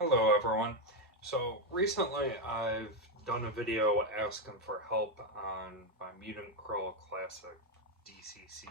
Hello everyone. So recently I've done a video asking for help on my Mutant Crow Classic DCC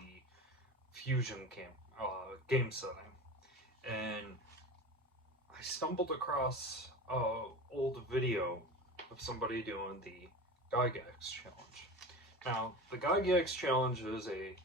Fusion game setting. And I stumbled across a old video of somebody doing the Gygax challenge. Now, the Gygax challenge is a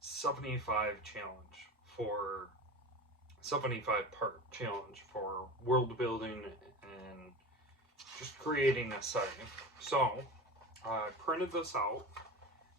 75 challenge for 75 part challenge for world building and just creating a setting. So I printed this out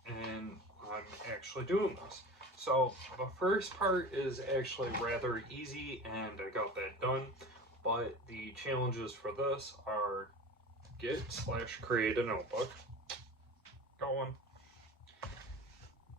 and I'm actually doing this. So the first part is actually rather easy and I got that done. But the challenges for this are get/create a notebook. Go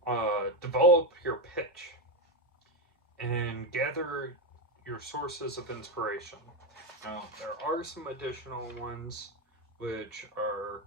on. Develop your pitch and gather your sources of inspiration. Now, there are some additional ones which are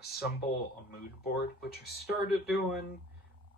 assemble a mood board, which I started doing,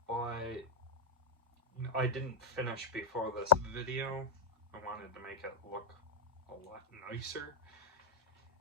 but I didn't finish before this video. I wanted to make it look a lot nicer.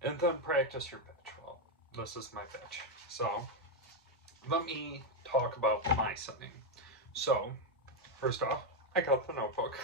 And then practice your pitch. Well, this is my pitch. So, let me talk about my setting. So, first off, I got the notebook.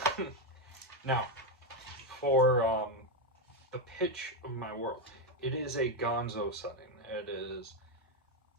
Now, for the pitch of my world, it is a gonzo setting. It is,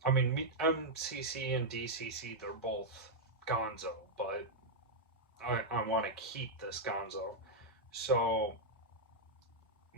I mean, MCC and DCC, they're both gonzo, but I want to keep this gonzo. So,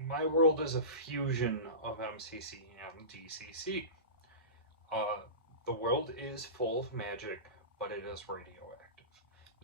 my world is a fusion of MCC and DCC. Uh, the world is full of magic, but it is radioactive.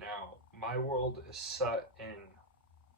Now, my world is set in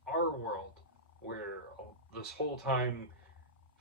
our world where this whole time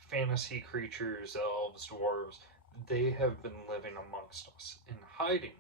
fantasy creatures, elves, dwarves, they have been living amongst us in hiding,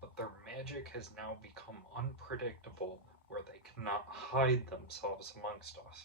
but their magic has now become unpredictable where they cannot hide themselves amongst us.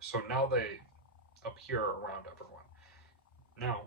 So now they appear around everyone. Now,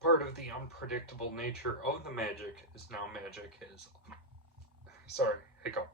part of the unpredictable nature of the magic is now magic is, sorry, hiccup,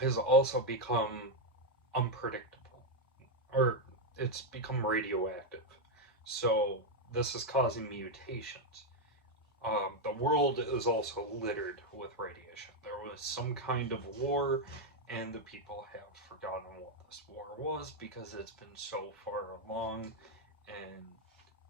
has also become unpredictable, or it's become radioactive. So this is causing mutations. The world is also littered with radiation. There was some kind of war, and the people have forgotten what this war was because it's been so far along, and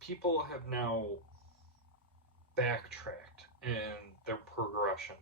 people have now backtracked in their progression.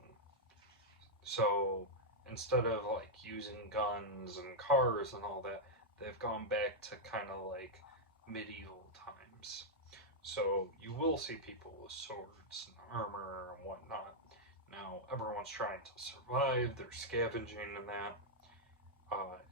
So instead of like using guns and cars and all that, they've gone back to kind of like medieval times. So you will see people with swords and armor and whatnot. Now everyone's trying to survive. They're scavenging and that.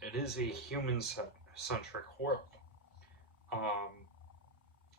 It is a human-centric world. Um,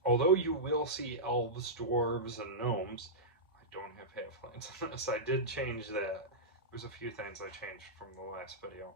Although you will see elves, dwarves, and gnomes, I don't have halflings in this. I did change that. There's a few things I changed from the last video.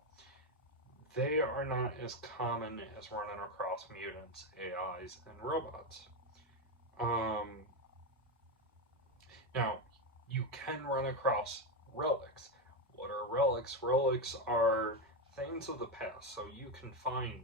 They are not as common as running across mutants, AIs, and robots. Now, you can run across relics. What are relics? Relics are things of the past. So you can find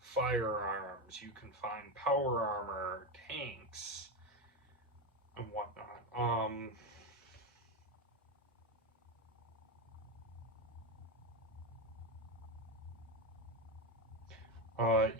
firearms, you can find power armor, tanks, and whatnot.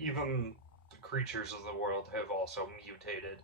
Even the creatures of the world have also mutated.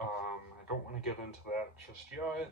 I don't want to get into that just yet,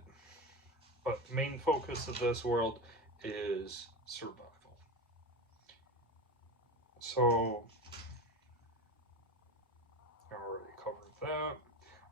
but the main focus of this world is survival. So, I already covered that.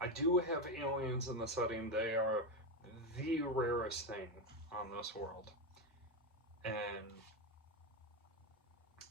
I do have aliens in the setting. They are the rarest thing on this world. And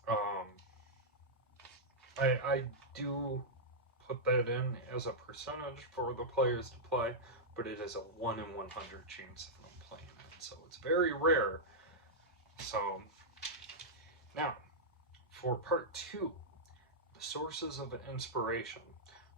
um, I do put that in as a percentage for the players to play, but it is a 1 in 100 chance of them playing it. So it's very rare. So now, for part 2, the sources of inspiration.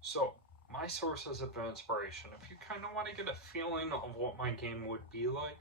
So my sources of inspiration, if you kind of want to get a feeling of what my game would be like,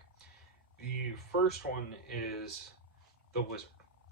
the first one is The Wizard.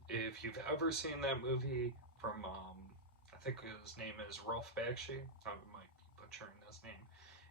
If you've ever seen that movie from, I think his name is Ralph Bakshi. I might be butchering his name.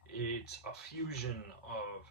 It's a fusion of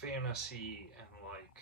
fantasy and like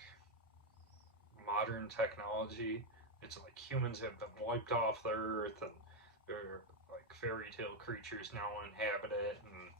modern technology. It's like humans have been wiped off the earth and they're like fairy tale creatures now inhabit it, and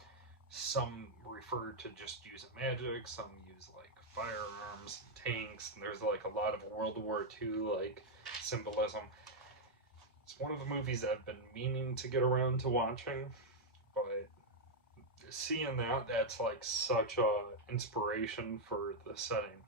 some refer to just using magic, some use like firearms and tanks, and there's like a lot of World War II like symbolism. It's one of the movies that I've been meaning to get around to watching, but seeing that's like such a inspiration for the setting.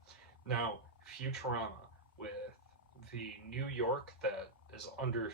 Now, Futurama with the New York that is under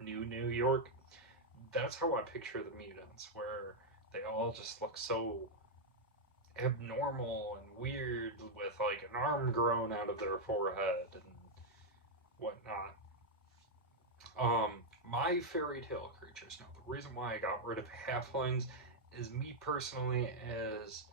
New York. That's how I picture the mutants, where they all just look so abnormal and weird with like an arm grown out of their forehead and whatnot. Um, my fairy tale creatures. Now, the reason why I got rid of halflings is me personally, as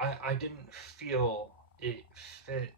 I didn't feel it fit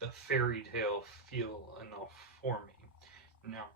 the fairy tale feel enough for me. Now,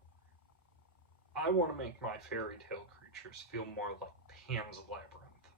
I want to make my fairy tale creatures feel more like Pan's Labyrinth.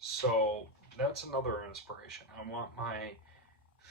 So that's another inspiration. I want my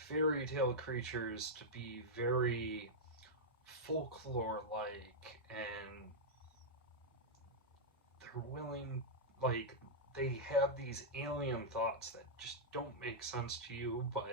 fairy tale creatures to be very folklore like, and they're willing, like, they have these alien thoughts that just don't make sense to you, but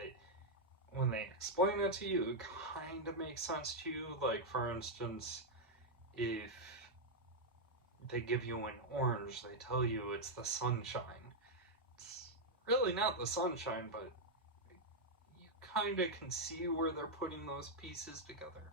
when they explain it to you, it kind of makes sense to you. Like, for instance, if they give you an orange, they tell you it's the sunshine. It's really not the sunshine, but you kind of can see where they're putting those pieces together.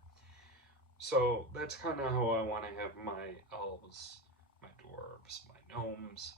So that's kind of how I want to have my elves, my dwarves, my gnomes,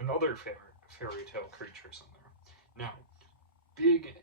and other fairy tale creatures in there. Now, big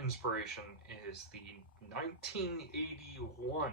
inspiration is the 1981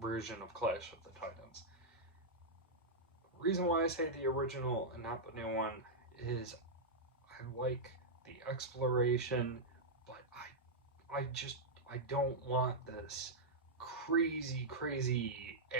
version of Clash of the Titans. The reason why I say the original and not the new one is I like the exploration, but I don't want this crazy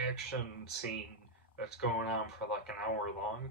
action scene that's going on for like an hour long.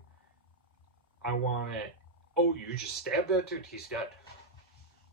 I want it. Oh, you just stabbed that dude, he's dead.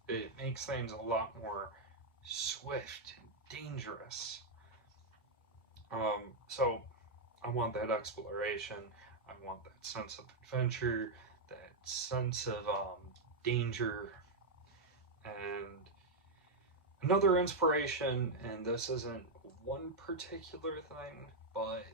It makes things a lot more swift and dangerous. So I want that exploration. I want that sense of adventure, that sense of danger, and another inspiration. And this isn't one particular thing, but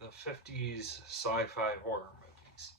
the 50s sci-fi horror movies.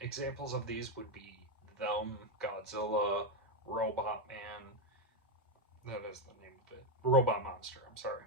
Examples of these would be Them, Godzilla, Robot Man. That is the name of it. Robot Monster, I'm sorry.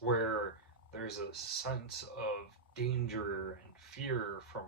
Where there's a sense of danger and fear from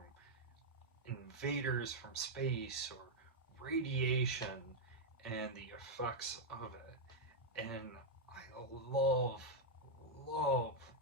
invaders from space or radiation and the effects of it. And I love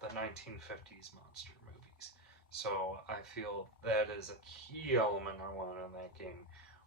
the 1950s monster movies. So I feel that is a key element I want in that game,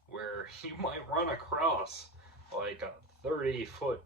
where you might run across like a 30-foot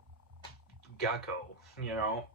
gecko, you know,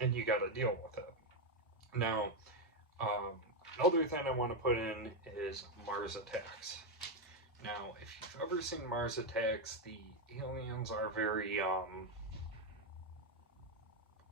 and you got to deal with it. Now, another thing I want to put in is Mars Attacks. Now, if you've ever seen Mars Attacks, the aliens are very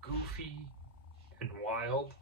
goofy and wild,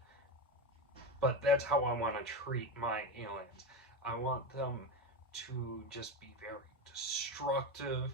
but that's how I want to treat my aliens. I want them to just be very destructive,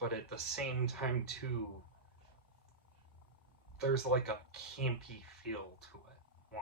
but at the same time too, there's like a campy feel to it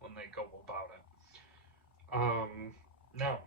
when they go about it. Now,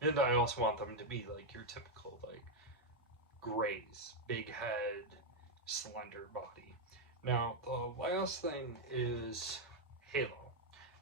and I also want them to be like your typical like grays, big head, slender body. Now, the last thing is Halo.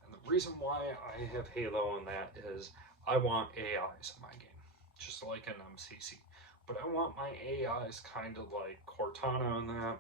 And the reason why I have Halo in that is I want AIs in my game, just like in MCC. But I want my AIs kind of like Cortana in that,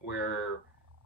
where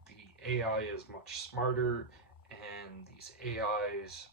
the AI is much smarter and these AIs,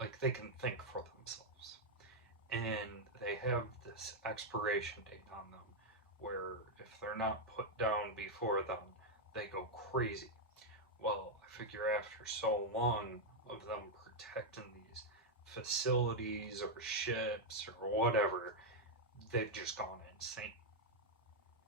like, they can think for themselves. And they have this expiration date on them, where if they're not put down before then, they go crazy. Well, I figure after so long of them protecting these facilities or ships or whatever, they've just gone insane.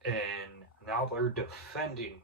And now they're defending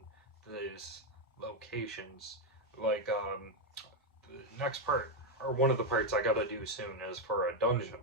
these locations. Like, the next part, or one of the parts I gotta do soon, is for a dungeon.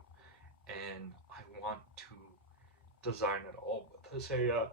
And I want to design it all with this AI.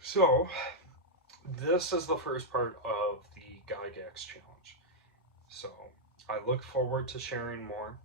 So, this is the first part of the Gygax challenge. So, I look forward to sharing more,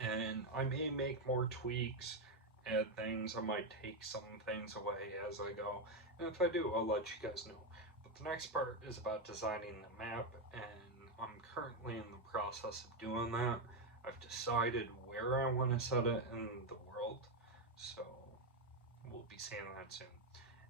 and I may make more tweaks, add things. I might take some things away as I go, and if I do, I'll let you guys know. But the next part is about designing the map, and I'm currently in the process of doing that. I've decided where I want to set it in the world, so we'll be seeing that soon.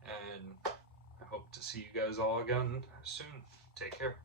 And I hope to see you guys all again soon. Take care.